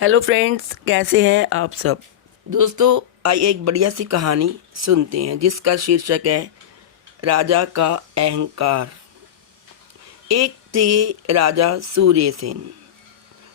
Hello friends, कैसे हैं आप सब। दोस्तों, आइए एक बढ़िया सी कहानी सुनते हैं जिसका शीर्षक है राजा का अहंकार। एक थे राजा सूर्यसेन।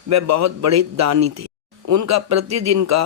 वह बहुत बड़े दानी थे। उनका प्रतिदिन का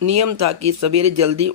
नियम था कि सवेरे जल्दी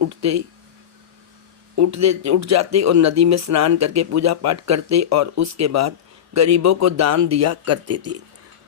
उठ जाते और नदी में स्नान करके पूजा पाठ करते और उसके बाद गरीबों को दान दिया करते थे।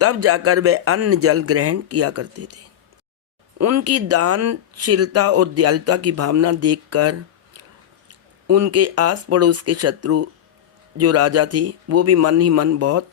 तब जाकर वे अन्न जल ग्रहण किया करते थे। उनकी दानशीलता और दयालुता की भावना देखकर उनके आस पड़ोस के शत्रु जो राजा थे वो भी मन ही मन बहुत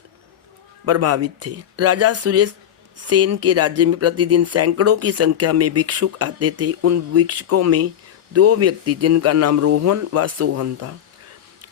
प्रभावित थे। राजा सूर्यसेन के राज्य में प्रतिदिन सैकड़ों की संख्या में भिक्षुक आते थे। उन भिक्षुकों में दो व्यक्ति जिनका नाम रोहन व सोहन था,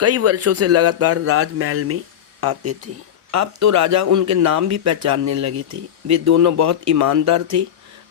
कई वर्षों से लगातार राजमहल में आते थे। अब तो राजा उनके नाम भी पहचानने लगे थे। वे दोनों बहुत ईमानदार थे,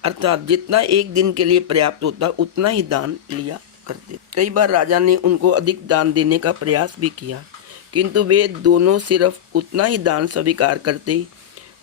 अर्थात जितना एक दिन के लिए पर्याप्त होता उतना ही दान लिया करते। कई बार राजा ने उनको अधिक दान देने का प्रयास भी किया, किंतु वे दोनों सिर्फ उतना ही दान स्वीकार करते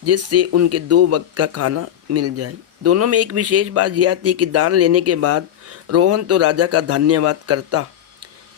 जिससे उनके 2 वक्त का खाना मिल जाए। दोनों में एक विशेष बात यह थी कि दान लेने के बाद रोहन तो राजा का धन्यवाद करता,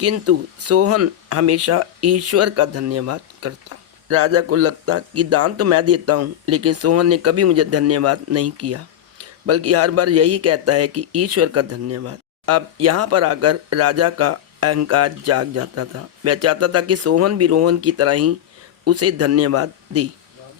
किंतु सोहन हमेशा ईश्वर का धन्यवाद करता। राजा को लगता कि दान तो मैं देता हूँ, लेकिन सोहन ने कभी मुझे धन्यवाद नहीं किया, बल्कि हर बार यही कहता है कि ईश्वर का धन्यवाद। अब यहाँ पर आकर राजा का अहंकार जाग जाता था। वह चाहता था कि सोहन भी रोहन की तरह ही उसे धन्यवाद दे।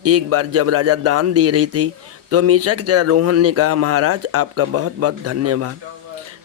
एक बार जब राजा दान दे रहे थे तो हमेशा की तरह रोहन ने कहा, महाराज आपका बहुत बहुत धन्यवाद।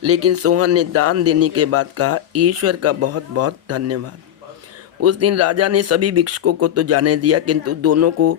लेकिन सोहन ने दान देने के बाद कहा, ईश्वर का बहुत बहुत धन्यवाद। उस दिन राजा ने सभी भिक्षुकों को तो जाने दिया, किंतु दोनों को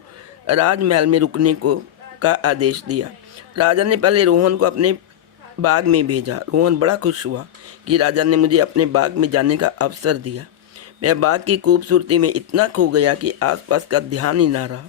राजमहल में रुकने का आदेश दिया। राजा ने पहले रोहन को अपने बाग में भेजा। रोहन बड़ा खुश हुआ कि राजा ने मुझे अपने बाग में जाने का अवसर दिया। वह बाग की खूबसूरती में इतना खो गया कि आसपास का ध्यान ही ना रहा।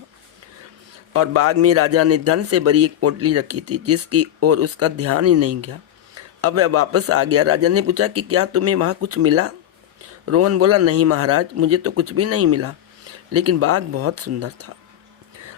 और बाग में राजा ने धन से भरी एक पोटली रखी थी जिसकी ओर उसका ध्यान ही नहीं गया। अब वह वापस आ गया। राजा ने पूछा कि क्या तुम्हें वहाँ कुछ मिला? रोहन बोला, नहीं महाराज, मुझे तो कुछ भी नहीं मिला, लेकिन बाग बहुत सुंदर था।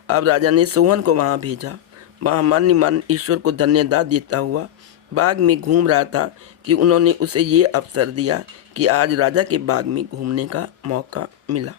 अब राजा ने सोहन को वहाँ भेजा। वहाँ मन ही मन ईश्वर को धन्यवाद देता हुआ बाग में घूम रहा था कि उन्होंने उसे ये अवसर दिया कि आज राजा के बाग में घूमने का मौका मिला।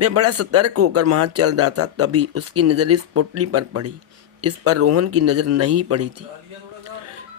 वह बड़ा सतर्क होकर वहाँ चल रहा था, तभी उसकी नज़र इस पोटली पर पड़ी। इस पर रोहन की नज़र नहीं पड़ी थी।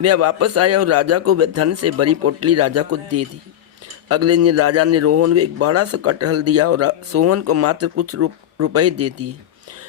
वह वापस आया और राजा को वह धन से भरी पोटली राजा को दे दी। अगले दिन राजा ने रोहन को एक बड़ा सा कटहल दिया और सोहन को मात्र कुछ रुपए दे दिए।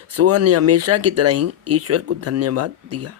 सोहन ने हमेशा की तरह ही ईश्वर को धन्यवाद दिया।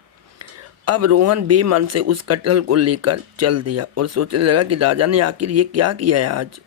अब रोहन बेमन से उस कटहल को लेकर चल दिया और सोचने लगा कि राजा ने आखिर ये क्या किया है आज।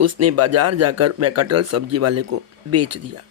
उसने बाजार जाकर वह कटहल सब्जी वाले को बेच दिया।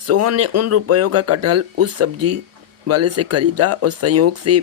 सोहन ने उन रुपयों का कटहल उस सब्जी वाले से खरीदा और संयोग से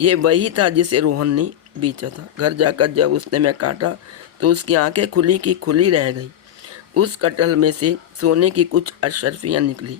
ये वही था जिसे रोहन ने बेचा था। घर जाकर जब उसने वह काटा तो उसकी आंखें खुली की खुली रह गई। उस कटहल में से सोने की कुछ अशर्फियाँ निकली।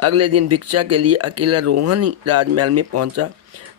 अगले दिन भिक्षा के लिए अकेला रोहन ही राजमहल में पहुंचा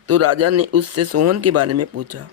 तो राजा ने उससे सोहन के बारे में पूछा।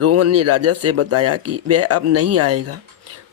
रोहन ने राजा से बताया कि वह अब नहीं आएगा,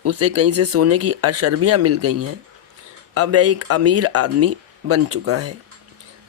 उसे कहीं से सोने की अशर्फियाँ मिल गई हैं। अब वह एक अमीर आदमी बन चुका है।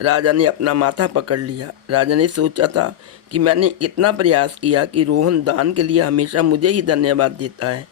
राजा ने अपना माथा पकड़ लिया। राजा ने सोचा था कि मैंने इतना प्रयास किया कि रोहन दान के लिए हमेशा मुझे ही धन्यवाद देता है,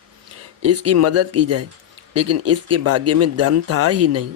इसकी मदद की जाए, लेकिन इसके भाग्य में धन था ही नहीं।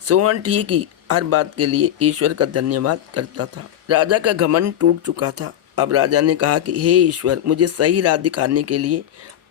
सोहन ठीक ही हर बात के लिए ईश्वर का धन्यवाद करता था। राजा का घमंड टूट चुका था। अब राजा ने कहा कि हे ईश्वर, मुझे सही राह दिखाने के लिए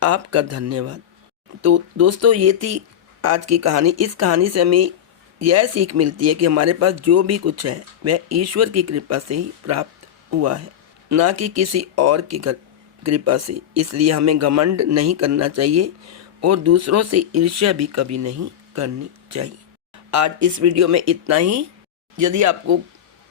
आपका धन्यवाद। तो दोस्तों, ये थी आज की कहानी। इस कहानी से हमें यह सीख मिलती है कि हमारे पास जो भी कुछ है वह ईश्वर की कृपा से ही प्राप्त हुआ है, ना कि किसी और की कृपा से। इसलिए हमें घमंड नहीं करना चाहिए और दूसरों से ईर्ष्या भी कभी नहीं करनी चाहिए। आज इस वीडियो में इतना ही। यदि आपको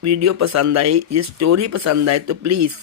वीडियो पसंद आए, ये स्टोरी पसंद आए, तो प्लीज़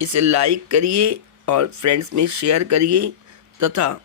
इसे लाइक करिए और फ्रेंड्स में शेयर करिए, तथा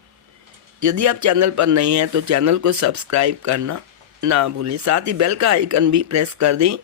यदि आप चैनल पर नए हैं तो चैनल को सब्सक्राइब करना ना भूलें। साथ ही बेल का आइकन भी प्रेस कर दें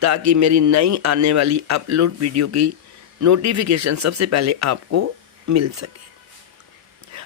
ताकि मेरी नई आने वाली अपलोड वीडियो की नोटिफिकेशन सबसे पहले आपको मिल सके।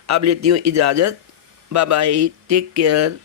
अब लेती हूँ इजाज़त। Bye bye, take care.